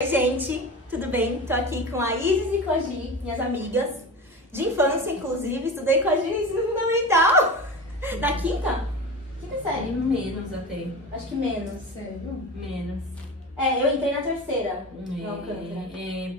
Oi gente, tudo bem? Tô aqui com a Isis e com a Gi, minhas amigas de infância, inclusive. Estudei com a Gi no ensino fundamental. Na quinta? Quinta série? Menos até. Acho que menos. Sério? Menos. Eu entrei na terceira.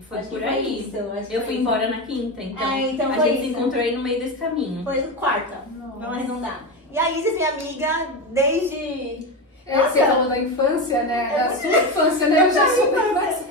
Foi acho por que aí. Isso, eu fui embora na quinta, então, foi a gente isso. se encontrou aí no meio desse caminho. Foi quarta. Nossa. Vamos arredondar. E a Isis, minha amiga, desde... Você falou da infância, né? Da sua infância, né? Eu já sou mais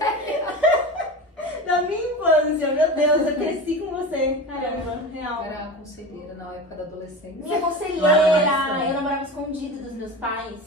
da minha infância, meu Deus, eu cresci com você. Caramba, real. Era conselheira na época da adolescência. Minha conselheira, eu namorava escondido dos meus pais.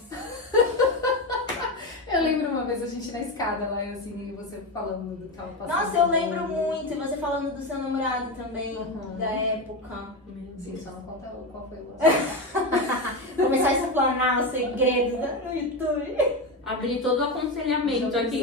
Eu lembro uma vez a gente na escada lá, assim, e você falando do que tava passando. Nossa, eu lembro muito. E você falando do seu namorado também, da época. Sim, só não conta qual foi o assunto. Começar a explanar os segredos no YouTube. Abri todo o aconselhamento aqui.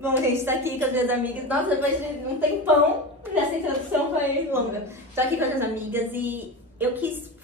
Bom, gente, tá aqui com as minhas amigas. Nossa, depois de um tempão, essa introdução foi longa. Tô aqui com as minhas amigas e eu quis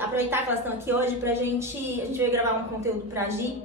aproveitar que elas estão aqui hoje pra gente... A gente veio gravar um conteúdo pra Gi,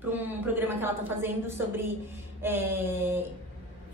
pra um programa que ela tá fazendo sobre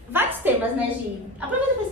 vários temas, né, Gi? Aproveita pra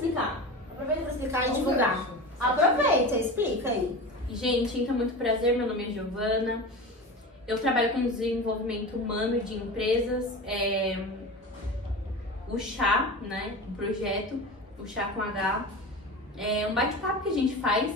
explicar e divulgar. Aproveita, explica aí. Gente, então, muito prazer, meu nome é Giovana. Eu trabalho com desenvolvimento humano de empresas. O Chá, né, o projeto, o Chá com H, é um bate-papo que a gente faz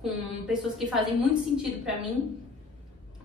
com pessoas que fazem muito sentido pra mim,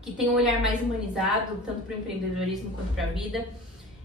que tem um olhar mais humanizado, tanto pro empreendedorismo quanto pra vida.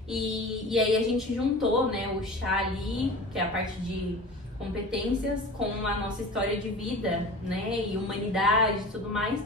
E aí a gente juntou, né, o Chá ali, que é a parte de competências, com a nossa história de vida, né, e humanidade e tudo mais.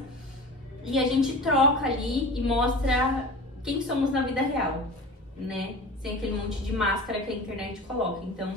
E a gente troca ali e mostra quem somos na vida real, né, sem aquele monte de máscara que a internet coloca. Então,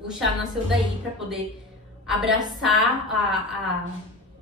o Chá nasceu daí para poder abraçar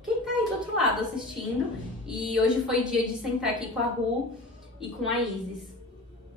quem tá aí do outro lado assistindo. E hoje foi dia de sentar aqui com a Ru e com a Isis.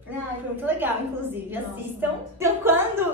Foi muito legal, inclusive. Assistam. Então,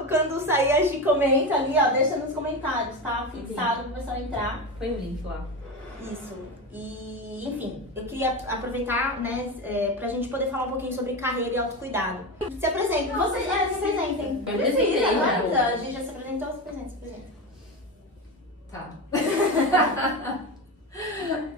quando sair, a Gi comenta ali, ó, deixa nos comentários, tá? Fixado pro pessoal entrar. Põe o link lá. Isso. E, enfim, eu queria aproveitar, né, pra gente poder falar um pouquinho sobre carreira e autocuidado. Se apresentem. Se apresentem. Eu apresentei, A Gi já se apresentou, se apresenta. Tá.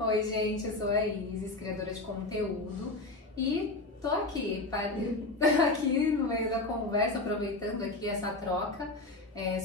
Oi, gente, eu sou a Isis, criadora de conteúdo. E tô aqui no meio da conversa, aproveitando aqui essa troca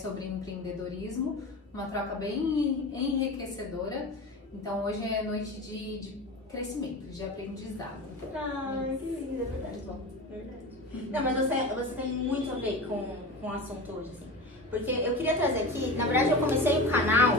sobre empreendedorismo, uma troca bem enriquecedora. Então hoje é noite de crescimento, de aprendizado. Ai, que lindo, é verdade. Bom, verdade. Não, mas você tem muito a ver com o assunto hoje, assim. Porque eu queria trazer aqui, na verdade eu comecei o canal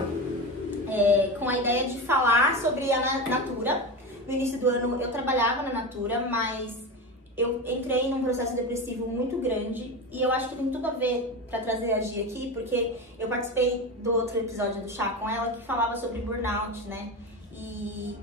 com a ideia de falar sobre a Natura. No início do ano eu trabalhava na Natura, mas eu entrei num processo depressivo muito grande e eu acho que tem tudo a ver pra trazer a Gi aqui, porque eu participei do outro episódio do Chá com ela que falava sobre burnout, né? E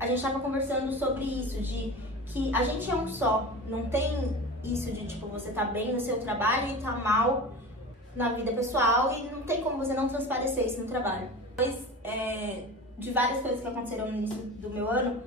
a gente tava conversando sobre isso, de que a gente é um só, não tem isso de tipo, você tá bem no seu trabalho e tá mal na vida pessoal e não tem como você não transparecer isso no trabalho. Depois de várias coisas que aconteceram no início do meu ano,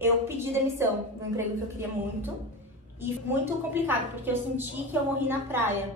eu pedi demissão do emprego que eu queria muito. E muito complicado, porque eu senti que eu morri na praia.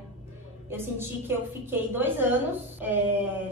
Eu senti que eu fiquei 2 anos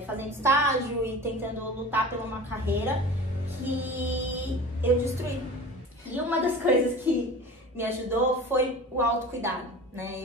fazendo estágio e tentando lutar por uma carreira que eu destruí. E uma das coisas que me ajudou foi o autocuidado, né?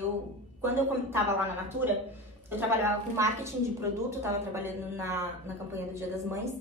Quando eu estava lá na Natura, eu trabalhava com marketing de produto, estava trabalhando na campanha do Dia das Mães.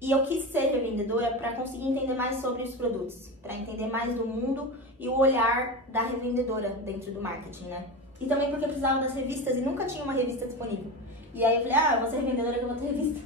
E eu quis ser revendedora para conseguir entender mais sobre os produtos, para entender mais do mundo e o olhar da revendedora dentro do marketing, né? E também porque eu precisava das revistas e nunca tinha uma revista disponível. E aí eu falei, eu vou ser revendedora que eu vou ter revista.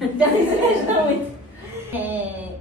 Então isso me ajudou muito.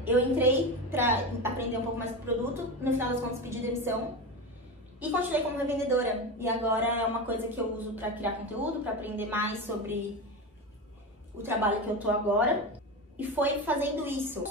Eu entrei para aprender um pouco mais do produto, no final das contas pedi demissão e continuei como revendedora. E agora é uma coisa que eu uso para criar conteúdo, para aprender mais sobre o trabalho que eu tô agora. E foi fazendo isso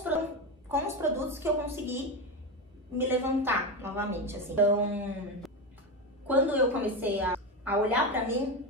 com os produtos que eu consegui me levantar novamente, assim. Então, quando eu comecei a olhar pra mim,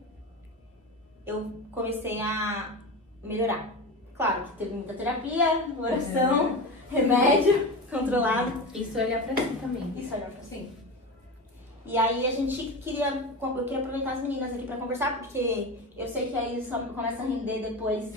eu comecei a melhorar. Claro que teve muita terapia, oração, remédio controlado. Isso olhar pra si também. Isso olhar pra si. E aí eu queria aproveitar as meninas aqui pra conversar, porque eu sei que aí só começa a render depois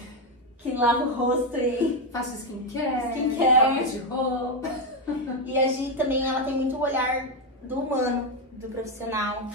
que lava o rosto e Faço skincare, Skincare. troco de roupa. E a Gi também, ela tem muito o olhar do humano, do profissional.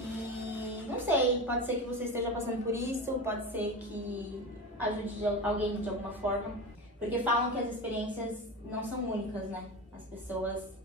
E não sei, pode ser que você esteja passando por isso, pode ser que ajude alguém de alguma forma. Porque falam que as experiências não são únicas, né? As pessoas...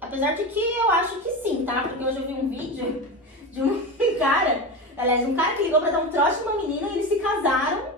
Apesar de que eu acho que sim, tá? Porque hoje eu vi um vídeo de um cara... Aliás, um cara que ligou pra dar um trote numa menina e eles se casaram.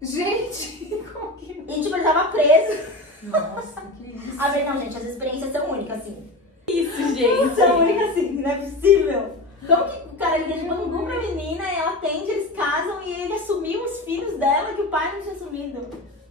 Gente, como que... E tipo, ele tava preso. Nossa, que isso. A verdade, não, gente, as experiências são únicas, sim. Isso, gente. São únicas, sim, não é possível. Como que o cara liga de Bangu pra menina, ela atende, eles casam e ele assumiu os filhos dela que o pai não tinha assumido.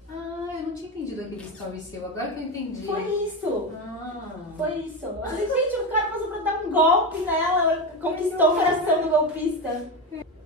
Ah, eu não tinha entendido aquele story seu, agora que eu entendi. Foi isso. Ah. Foi isso. Eu falei, gente, o cara passou pra dar um golpe nela, ela conquistou o coração do golpista.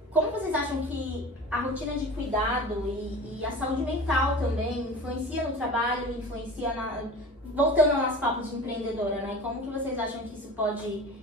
Como vocês acham que a rotina de cuidado e a saúde mental também influencia no trabalho, influencia na... Voltando ao nosso papo de empreendedora, né? Como que vocês acham que isso pode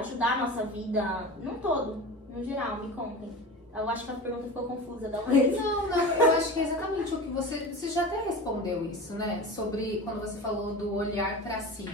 ajudar a nossa vida num todo, no geral? Me contem. Eu acho que a pergunta ficou confusa, dá uma vez. Não, eu acho que é exatamente o que você já até respondeu isso, né? Sobre quando você falou do olhar pra si.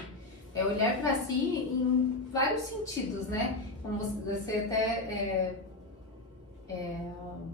É olhar pra si em vários sentidos, né? Como você até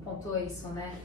pontuou isso, né?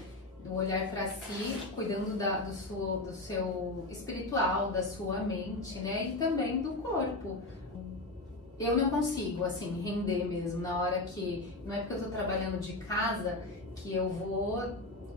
Do olhar pra si, cuidando do seu espiritual, da sua mente, né? E também do corpo. Eu não consigo, assim, render mesmo na hora que... Não é porque eu tô trabalhando de casa que eu vou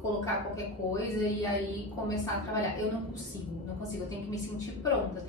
colocar qualquer coisa e aí começar a trabalhar. Eu não consigo. Eu tenho que me sentir pronta,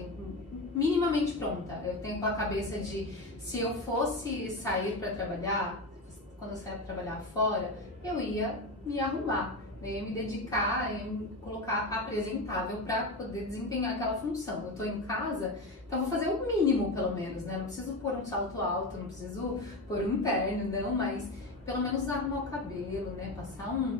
minimamente pronta. Eu tenho aquela cabeça de, se eu fosse sair pra trabalhar, quando eu sair pra trabalhar fora, eu ia me arrumar. Eu ia me dedicar, ia me colocar apresentável para poder desempenhar aquela função. Eu tô em casa, então vou fazer o mínimo, pelo menos, né? Não preciso pôr um salto alto, não preciso pôr um terno, não, mas pelo menos arrumar o cabelo, né? Passar um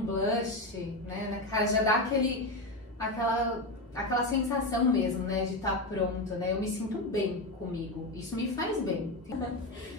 blush, né? Na cara, já dá aquela sensação mesmo, né? De estar pronto, né? Eu me sinto bem comigo, isso me faz bem.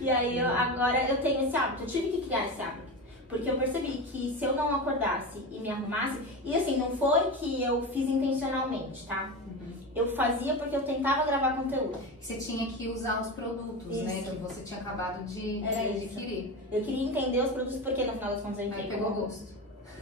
E aí, agora eu tenho esse hábito, eu tive que criar esse hábito. Porque eu percebi que se eu não acordasse e me arrumasse... E assim, não foi que eu fiz intencionalmente, tá? Uhum. Eu fazia porque eu tentava gravar conteúdo. Você tinha que usar os produtos, isso, né? Que você tinha acabado de adquirir. Eu queria entender os produtos porque no final das contas eu entrei. Aí pegou gosto.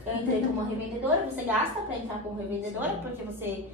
Eu entrei como revendedora, você gasta pra entrar como revendedora, porque você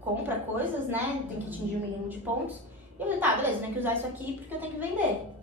compra coisas, né? Tem que atingir o mínimo de pontos. E eu falei, tá, beleza, eu tenho que usar isso aqui porque eu tenho que vender.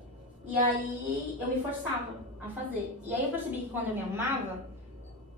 E aí eu me forçava a fazer. E aí eu percebi que quando eu me arrumava,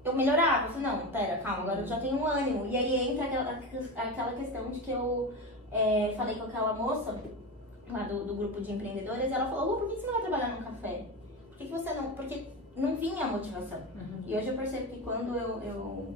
eu melhorava. Eu falei, não, pera, calma, agora eu já tenho um ânimo. E aí entra aquela questão de que eu falei com aquela moça lá do grupo de empreendedoras, e ela falou, Lu, por que você não vai trabalhar num café? Por que você não... Porque não vinha a motivação. Uhum. E hoje eu percebo que quando eu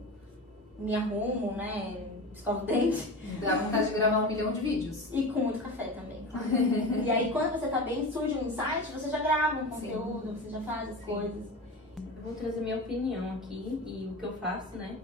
me arrumo, né, escovo o dente... Dá vontade de gravar 1 milhão de vídeos. E com muito café também, claro. E aí quando você tá bem, surge um insight, você já grava um conteúdo, sim, você já faz as coisas. Eu vou trazer minha opinião aqui e o que eu faço, né?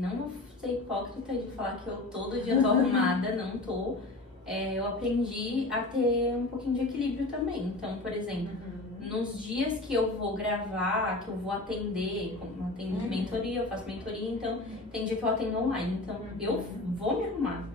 Não vou ser hipócrita de falar que eu todo dia tô arrumada, não tô. Eu aprendi a ter um pouquinho de equilíbrio também. Então, por exemplo, nos dias que eu vou gravar, que eu vou atender, como eu atendo de mentoria, eu faço mentoria, então tem dia que eu atendo online, então eu vou me arrumar,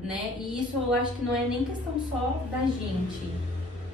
né? E isso eu acho que não é nem questão só da gente,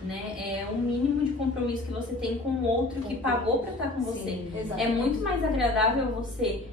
né? É o mínimo de compromisso que você tem com o outro que pagou pra estar com você. É muito mais agradável você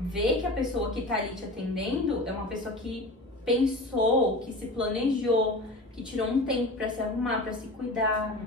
ver que a pessoa que tá ali te atendendo é uma pessoa que pensou, que se planejou, que tirou um tempo pra se arrumar, pra se cuidar,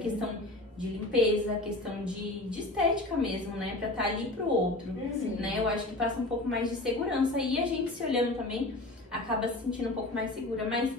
questão de limpeza, questão de estética mesmo, né? Pra estar ali pro outro, né? Eu acho que passa um pouco mais de segurança e a gente se olhando também acaba se sentindo um pouco mais segura, mas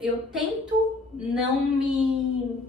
eu tento não me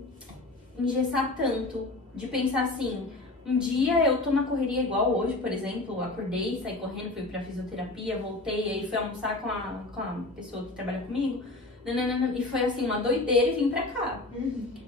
engessar tanto, de pensar assim, um dia eu tô na correria igual hoje, por exemplo, acordei, saí correndo, fui pra fisioterapia, voltei, aí fui almoçar com a pessoa que trabalha comigo, e foi assim, uma doideira e vim pra cá.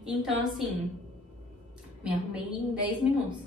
Então assim, me arrumei em 10 minutos.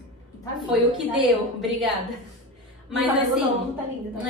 Tá lindo, foi o que deu, obrigada. Mas assim, tá lindo, tá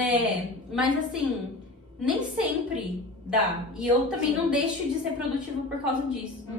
mas assim, nem sempre dá. E eu também não deixo de ser produtivo por causa disso.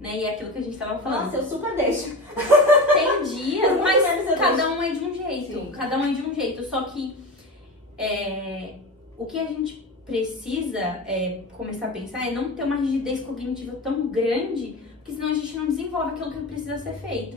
Né? E é aquilo que a gente tava falando. Nossa, eu super deixo. Tem dias, mas cada um é de um jeito. Sim. Cada um é de um jeito. Só que o que a gente precisa começar a pensar é não ter uma rigidez cognitiva tão grande, porque senão a gente não desenvolve aquilo que precisa ser feito.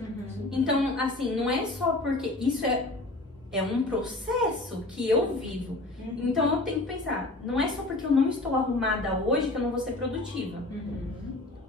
Então, assim, não é só porque isso é um processo que eu vivo. Então eu tenho que pensar, não é só porque eu não estou arrumada hoje que eu não vou ser produtiva.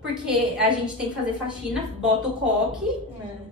Porque a gente tem que fazer faxina, bota o coque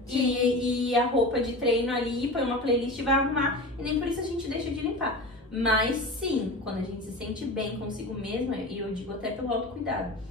e a roupa de treino ali, põe uma playlist e vai arrumar. E nem por isso a gente deixa de limpar. Mas sim, quando a gente se sente bem consigo mesma, e eu digo até pelo autocuidado,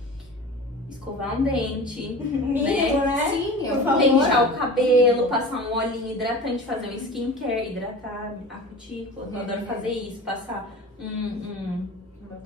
escovar um dente, né? Sim, pentear o cabelo, passar um olhinho hidratante, fazer um skincare, hidratar a cutícula, eu adoro fazer isso, passar um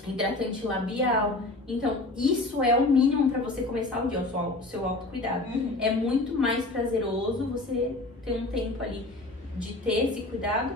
hidratante labial. Então, isso é o mínimo pra você começar o dia, o seu autocuidado. É muito mais prazeroso você ter um tempo ali de ter esse cuidado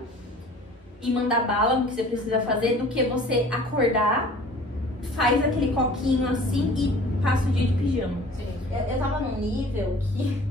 e mandar bala no que você precisa fazer, do que você acordar, faz aquele coquinho assim e passa o dia de pijama. Sim. Eu tava num nível que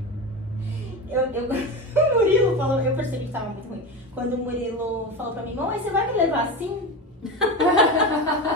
o Murilo falou, eu percebi que tava muito ruim. Quando o Murilo falou pra mim, mãe, você vai me levar assim?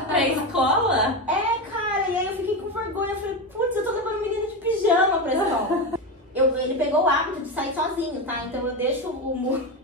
Pra escola? Cara, e aí eu fiquei com vergonha, eu falei, putz, eu tô levando o menino de pijama pra escola. Ele pegou o hábito de sair sozinho, tá? Então eu deixo o Murilo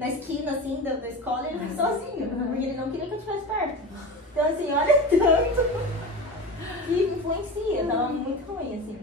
na esquina, assim, da escola, e ele vai sozinho, porque ele não queria que eu estivesse perto. Então, assim, olha tanto que influencia, tava muito ruim, assim.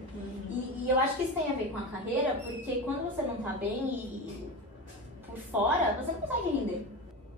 E eu acho que isso tem a ver com a carreira, porque quando você não tá bem e por fora, você não consegue render.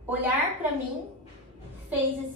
Olhar pra mim fez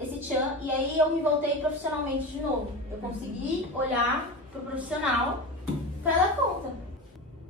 esse tchan, e aí eu me voltei profissionalmente de novo. Eu consegui olhar pro profissional pra dar conta.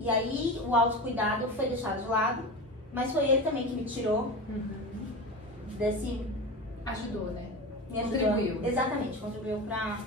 E aí o autocuidado foi deixado de lado, mas foi ele também que me tirou desse... Ajudou, né? Me ajudou. Contribuiu. Exatamente, contribuiu pra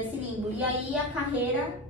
esse limbo. E aí a carreira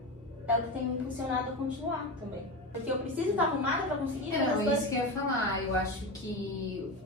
é o que tem me impulsionado a continuar também. Porque eu preciso estar arrumada pra conseguir fazer as coisas. Isso que eu ia falar. Eu acho que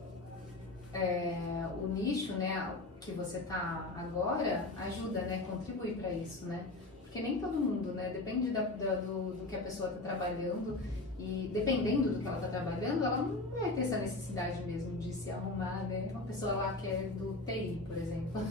o nicho, né, que você tá agora, ajuda, né, contribui pra isso, né? Porque nem todo mundo, né, depende do que a pessoa tá trabalhando, e dependendo do que ela tá trabalhando, ela não vai ter essa necessidade mesmo de se arrumar, né? Uma pessoa lá que é do TI, por exemplo,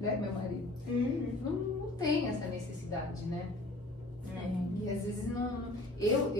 né, meu marido, não tem essa necessidade, né? E às vezes não... Eu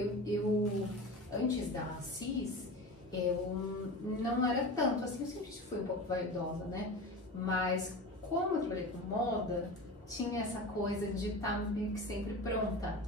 antes da CIS, eu não era tanto, assim, eu sempre fui um pouco vaidosa, né? Mas como eu trabalhei com moda, tinha essa coisa de estar meio que sempre pronta,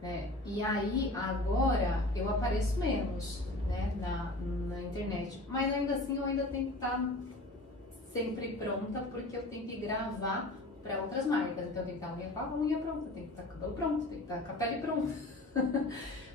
né? E aí, agora, eu apareço menos, né, na internet. Mas ainda assim, eu ainda tenho que estar sempre pronta, porque eu tenho que gravar para outras marcas. Então, eu tenho que estar com a unha pronta, tenho que estar com o cabelo pronto, tenho que estar com a pele pronta.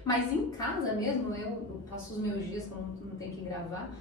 Mas em casa mesmo, eu passo os meus dias, quando não tenho que gravar,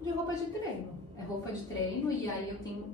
de roupa de treino. É roupa de treino, e aí eu tenho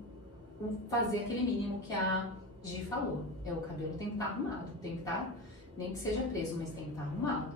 que fazer aquele mínimo que a Gi falou. O cabelo tem que estar arrumado, tem que estar, nem que seja preso, mas tem que estar arrumado.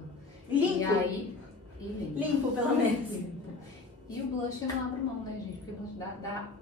Limpo. E aí, Limpo, pelo menos. E o blush eu não abro mão, né, gente? Porque o blush dá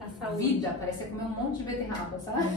A saúde. vida, parece comer um monte de beterraba, sabe?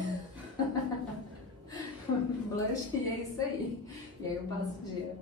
Blush, e é isso aí. E aí eu passo o dia.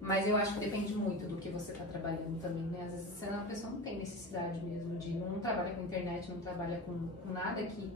Mas eu acho que depende muito do que você está trabalhando também, né? Às vezes a pessoa não tem necessidade mesmo de... Não trabalha com internet, não trabalha com nada que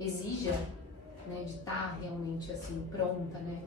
exija, né, de estar realmente, assim, pronta, né?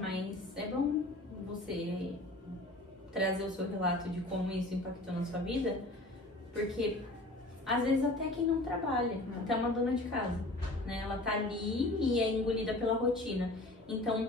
Mas é bom você trazer o seu relato de como isso impactou na sua vida, porque às vezes até quem não trabalha, até uma dona de casa, né? Ela tá ali e é engolida pela rotina. Então,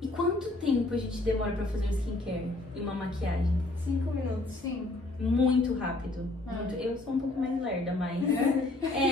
e quanto tempo a gente demora pra fazer um skincare e uma maquiagem? 5 minutos. Sim. Muito rápido. Muito. Eu sou um pouco mais lerda, mas...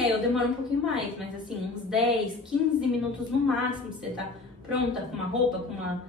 eu demoro um pouquinho mais, mas assim, uns 10, 15 minutos no máximo você tá pronta com uma roupa, com uma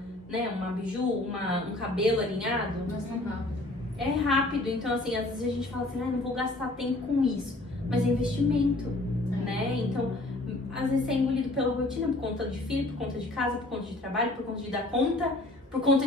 biju, um cabelo alinhado. Nossa, tão rápido. É rápido, então assim, às vezes a gente fala assim, não vou gastar tempo com isso, mas é investimento, né? Então, às vezes você é engolido pela rotina, por conta de filho, por conta de casa, por conta de trabalho, por conta de dar conta, por conta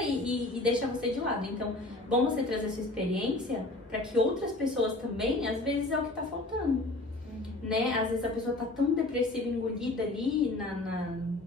e deixa você de lado. Então, bom você trazer a sua experiência para que outras pessoas também, às vezes é o que tá faltando, né? Às vezes a pessoa tá tão depressiva, engolida ali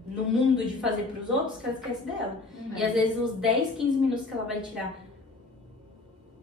no mundo de fazer pros outros que ela esquece dela. E às vezes os 10, 15 minutos que ela vai tirar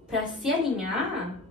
pra se alinhar,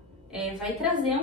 vai trazer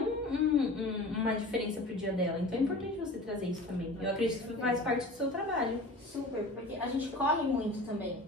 uma diferença pro dia dela. Então é importante você trazer isso também. Eu acredito que faz parte do seu trabalho. Super, porque a gente corre muito também.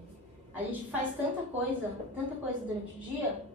A gente faz tanta coisa durante o dia,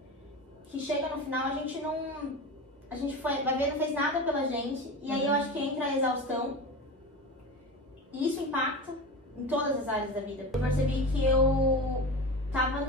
que chega no final a gente não... A gente vai ver, não fez nada pela gente, e aí eu acho que entra a exaustão, e isso impacta em todas as áreas da vida. Eu percebi que eu tava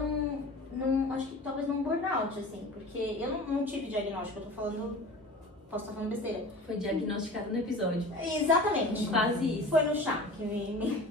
acho que talvez num burnout, assim, porque eu não tive diagnóstico, eu tô falando, posso estar falando besteira. Foi diagnosticado no episódio. Exatamente. Quase isso. Foi no chá que me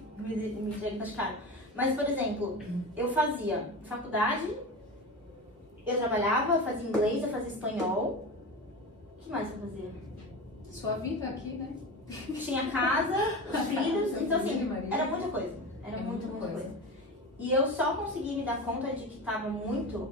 diagnosticaram. Mas, por exemplo, eu fazia faculdade, eu trabalhava, eu fazia inglês, eu fazia espanhol. O que mais eu fazia? Sua vida aqui, né? Tinha casa, filhos, então assim, era muita coisa. Era muita coisa. E eu só consegui me dar conta de que tava muito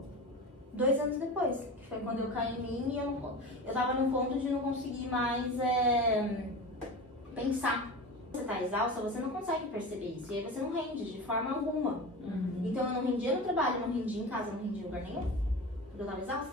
2 anos depois. Que foi quando eu caí em mim e eu tava num ponto de não conseguir mais pensar. Você tá exausta, você não consegue perceber isso. E aí você não rende de forma alguma. Então eu não rendia no trabalho, não rendia em casa, não rendia em lugar nenhum. Porque eu tava exausta.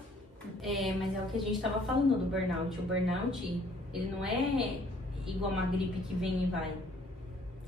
Mas é o que a gente tava falando do burnout. O burnout, ele não é igual uma gripe que vem e vai.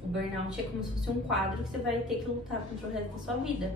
O burnout é como se fosse um quadro que você vai ter que lutar contra o resto da sua vida.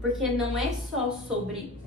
Porque não é só sobre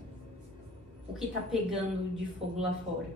o que tá pegando de fogo lá fora.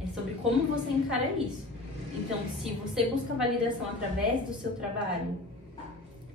É sobre como você encara isso. Então, se você busca validação através do seu trabalho,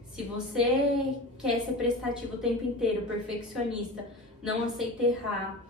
se você quer ser prestativo o tempo inteiro, perfeccionista, não aceita errar,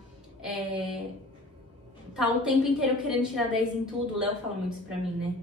tá o tempo inteiro querendo tirar 10 em tudo. O Léo fala muito isso pra mim, né?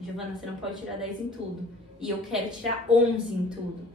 Giovana, você não pode tirar 10 em tudo. E eu quero tirar 11 em tudo.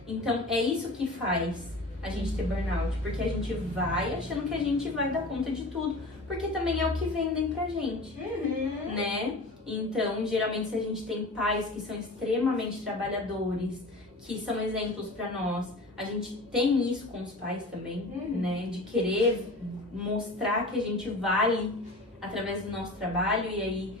Então, é isso que faz a gente ter burnout. Porque a gente vai achando que a gente vai dar conta de tudo. Porque também é o que vendem pra gente, né? Então, geralmente, se a gente tem pais que são extremamente trabalhadores, que são exemplos pra nós, a gente tem isso com os pais também, né? De querer mostrar que a gente vale através do nosso trabalho. E aí,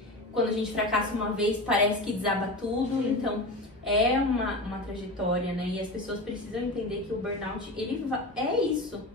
quando a gente fracassa uma vez, parece que desaba tudo. Então, é uma trajetória, né? E as pessoas precisam entender que o burnout, ele é isso.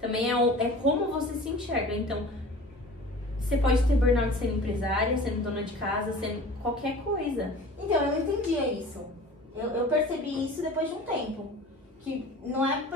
Também é como você se enxerga. Então, você pode ter burnout sendo empresária, sendo dona de casa, sendo qualquer coisa. Então, eu entendia isso. Eu percebi isso depois de um tempo. Que não é...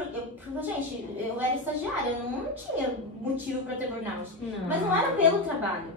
Gente, eu era estagiária, eu não tinha motivo pra ter burnout. Mas não era pelo trabalho.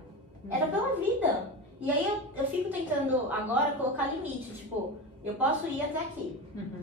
Era pela vida. E aí eu fico tentando agora colocar limite. Tipo, eu posso ir até aqui.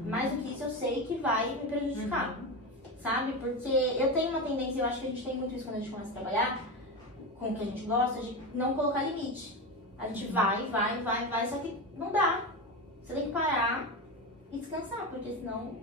Mais do que isso eu sei que vai me prejudicar. Sabe? Porque eu tenho uma tendência, eu acho que a gente tem muito isso quando a gente começa a trabalhar com o que a gente gosta, de não colocar limite. A gente vai, só que não dá. Você tem que parar e descansar, porque senão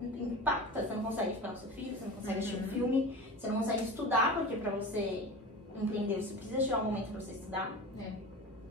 impacta. Você não consegue ficar com seu filho, você não consegue assistir um filme, você não consegue estudar, porque pra você empreender, você precisa tirar um momento pra você estudar.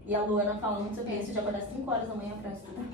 E a Luana falando muito sobre isso, de acordar 5 horas da manhã pra estudar.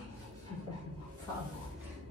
Fala.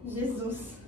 Jesus.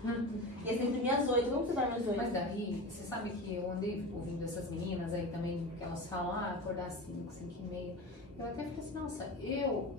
E eu sempre dormia às 8, vamos estudar às 8. Mas daí, você sabe que eu andei ouvindo essas meninas aí também, que elas falam, acordar às 5, 5 e meia. Eu até falei assim, nossa, eu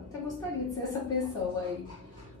até gostaria de ser essa pessoa aí.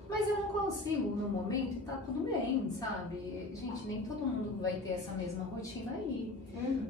Mas eu não consigo no momento e tá tudo bem, sabe? Gente, nem todo mundo vai ter essa mesma rotina aí.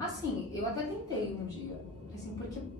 Assim, eu até tentei um dia, assim,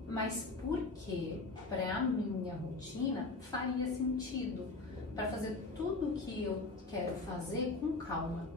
mas porque pra minha rotina faria sentido para fazer tudo que eu quero fazer com calma.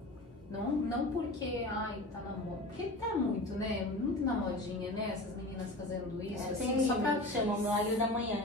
Não porque, tá na moda. Porque tá muito, né? Muito na modinha, né? Essas meninas fazendo isso. Assim, Tem só pra... que chamam milagre da manhã.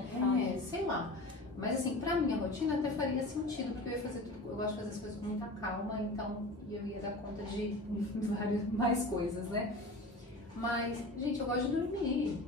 Sei lá. Mas assim, pra minha rotina até faria sentido, porque eu ia fazer tudo, eu gosto de fazer as coisas com muita calma, então eu ia dar conta de várias mais coisas, né? Mas, gente, eu gosto de dormir.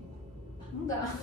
Não dá.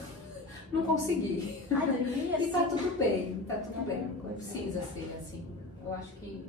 Não consegui. Dormir assim. E tá tudo bem, tá tudo bem. Não precisa ser assim. Eu acho que...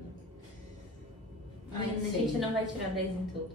A gente não vai tirar 10 em tudo.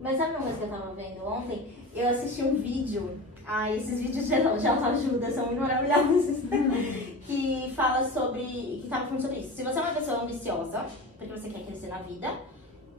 Mas sabe uma coisa que eu tava vendo ontem? Eu assisti um vídeo Ah, esses vídeos de autoajuda são muito maravilhosos. Que fala sobre. Que tava falando sobre isso. Se você é uma pessoa ambiciosa, porque você quer crescer na vida,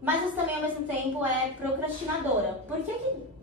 mas você também ao mesmo tempo é procrastinadora. Por que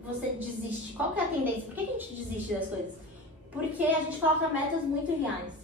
você desiste? Qual que é a tendência? Por que a gente desiste das coisas? Porque a gente coloca metas muito reais.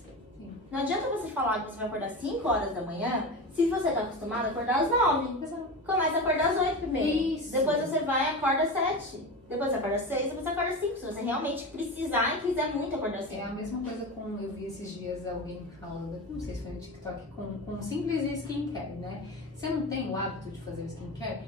Não adianta você falar que você vai acordar 5 horas da manhã, se você tá acostumado a acordar às 9. Começa a acordar às 8 primeiro. Isso. Depois você vai e acorda às 7. Depois você acorda às 6, depois você acorda às 5. Se você realmente precisar e quiser muito acordar às 5. É a mesma coisa com, eu vi esses dias alguém falando, não sei se foi no TikTok, com simples skincare, né? Você não tem o hábito de fazer o skincare?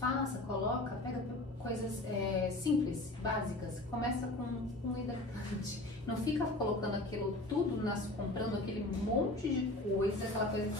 Faça, coloca, pega coisas simples, básicas. Começa com um hidratante. Não fica colocando aquilo tudo, comprando aquele monte de coisa, aquela coisa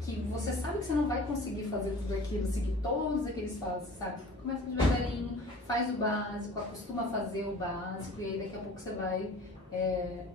que você sabe que você não vai conseguir fazer tudo aquilo, seguir todos aqueles passos, sabe? Começa devagarinho, faz o básico, acostuma a fazer o básico e aí daqui a pouco você vai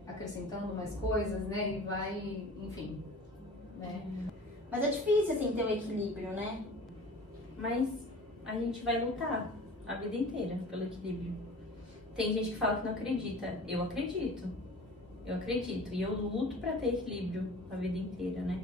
acrescentando mais coisas, né? E vai, enfim, né? Mas é difícil, assim, ter o equilíbrio, né? Mas a gente vai lutar a vida inteira pelo equilíbrio. Tem gente que fala que não acredita. Eu acredito. Eu acredito. E eu luto pra ter equilíbrio a vida inteira, né?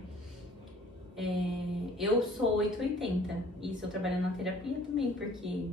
Eu sou 880. Isso eu trabalho na terapia também, porque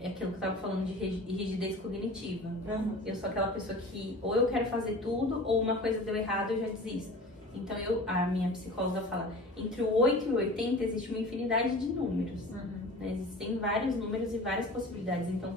é aquilo que eu tava falando de rigidez cognitiva. Uhum. Eu sou aquela pessoa que ou eu quero fazer tudo, ou uma coisa deu errado eu já desisto. Então a minha psicóloga fala, entre o 8 e o 80 existe uma infinidade de números. Né? Existem vários números e várias possibilidades. Então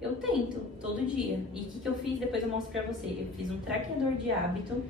eu tento todo dia. E o que eu fiz? Depois eu mostro pra você. Eu fiz um traqueador de hábito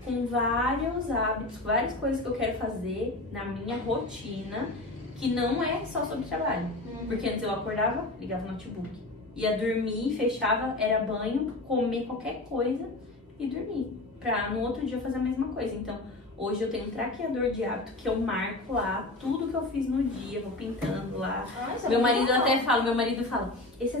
com vários hábitos, várias coisas que eu quero fazer na minha rotina, que não é só sobre trabalho. Porque antes eu acordava, ligava o notebook, ia dormir, fechava, era banho, comer qualquer coisa e dormir. Pra no outro dia fazer a mesma coisa. Então, hoje eu tenho um traqueador de hábito que eu marco lá tudo que eu fiz no dia, vou pintando lá. Meu marido fala, esse é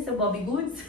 seu Bob Goods?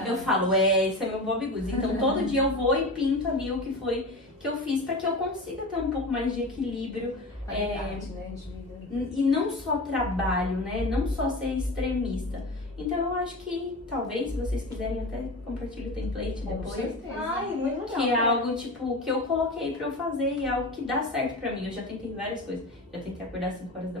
Eu falo, esse é meu Bob Goods. Então, todo dia eu vou e pinto ali o que foi que eu fiz pra que eu consiga ter um pouco mais de equilíbrio. Qualidade, né, de vida. E não só trabalho, né? Não só ser extremista. Então eu acho que talvez, se vocês quiserem, até compartilhe o template depois. Ai, muito legal. Que é algo tipo que eu coloquei pra eu fazer e é algo que dá certo pra mim. Eu já tentei várias coisas. Já tentei acordar às 5 horas da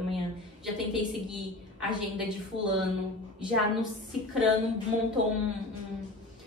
manhã, já tentei seguir a agenda de fulano, já no Cicrano montou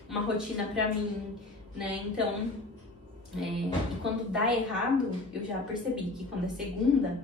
uma rotina pra mim, né? Então, e quando dá errado, eu já percebi que quando é segunda,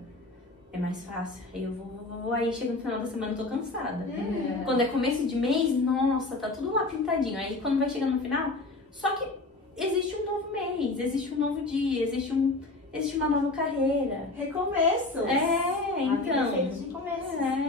é mais fácil. Aí eu vou, aí chega no final da semana eu tô cansada. Quando é começo de mês, nossa, tá tudo lá pintadinho. Aí quando vai chegando no final, só que existe um novo mês, existe um novo dia, existe uma nova carreira. Recomeço.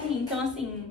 Então assim,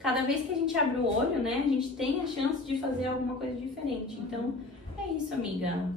cada vez que a gente abre o olho, né, a gente tem a chance de fazer alguma coisa diferente. Então, é isso, amiga.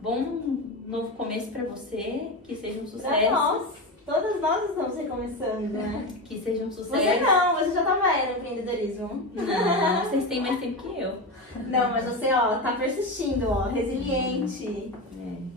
Bom novo começo pra você, que seja um sucesso. Pra nós. Todas nós estamos recomeçando, né? Que seja um sucesso. Você não, você já tava no empreendedorismo. Não, vocês têm mais tempo que eu. Não, mas você, tá persistindo, resiliente.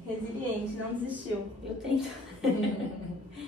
Resiliente, não desistiu. Eu tento.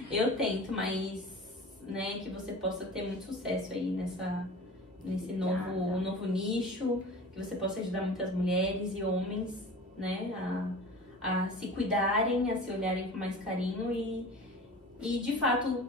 Eu tento, mas, né, que você possa ter muito sucesso aí nesse novo nicho, que você possa ajudar muitas mulheres e homens, né, a se cuidarem, a se olharem com mais carinho e de fato,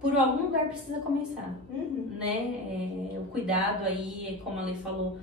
por algum lugar precisa começar, né? O cuidado aí, como a Lê falou,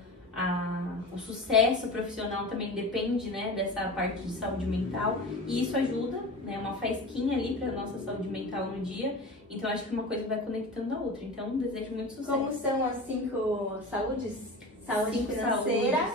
o sucesso profissional também depende, né, dessa parte de saúde mental e isso ajuda, né, uma faísquinha ali para nossa saúde mental no dia. Então acho que uma coisa vai conectando a outra. Então desejo muito sucesso. Como são as 5 saúdes? Saúde 5 financeira,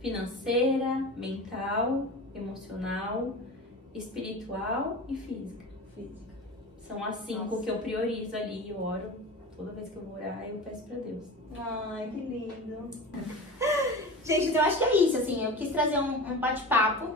financeira, mental, emocional, espiritual e física. São as 5 que eu priorizo ali, eu oro. Toda vez que eu vou orar, eu peço pra Deus. Ai, que lindo. Gente, então eu acho que é isso, assim. Eu quis trazer um bate-papo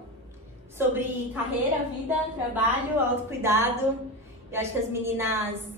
sobre carreira, vida, trabalho, autocuidado. Eu acho que as meninas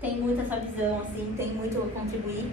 têm muito essa visão, assim, têm muito a contribuir.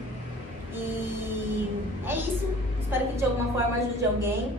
E é isso. Espero que de alguma forma ajude alguém.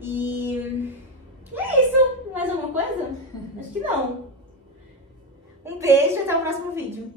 E é isso. Mais alguma coisa? Acho que não. Um beijo e até o próximo vídeo.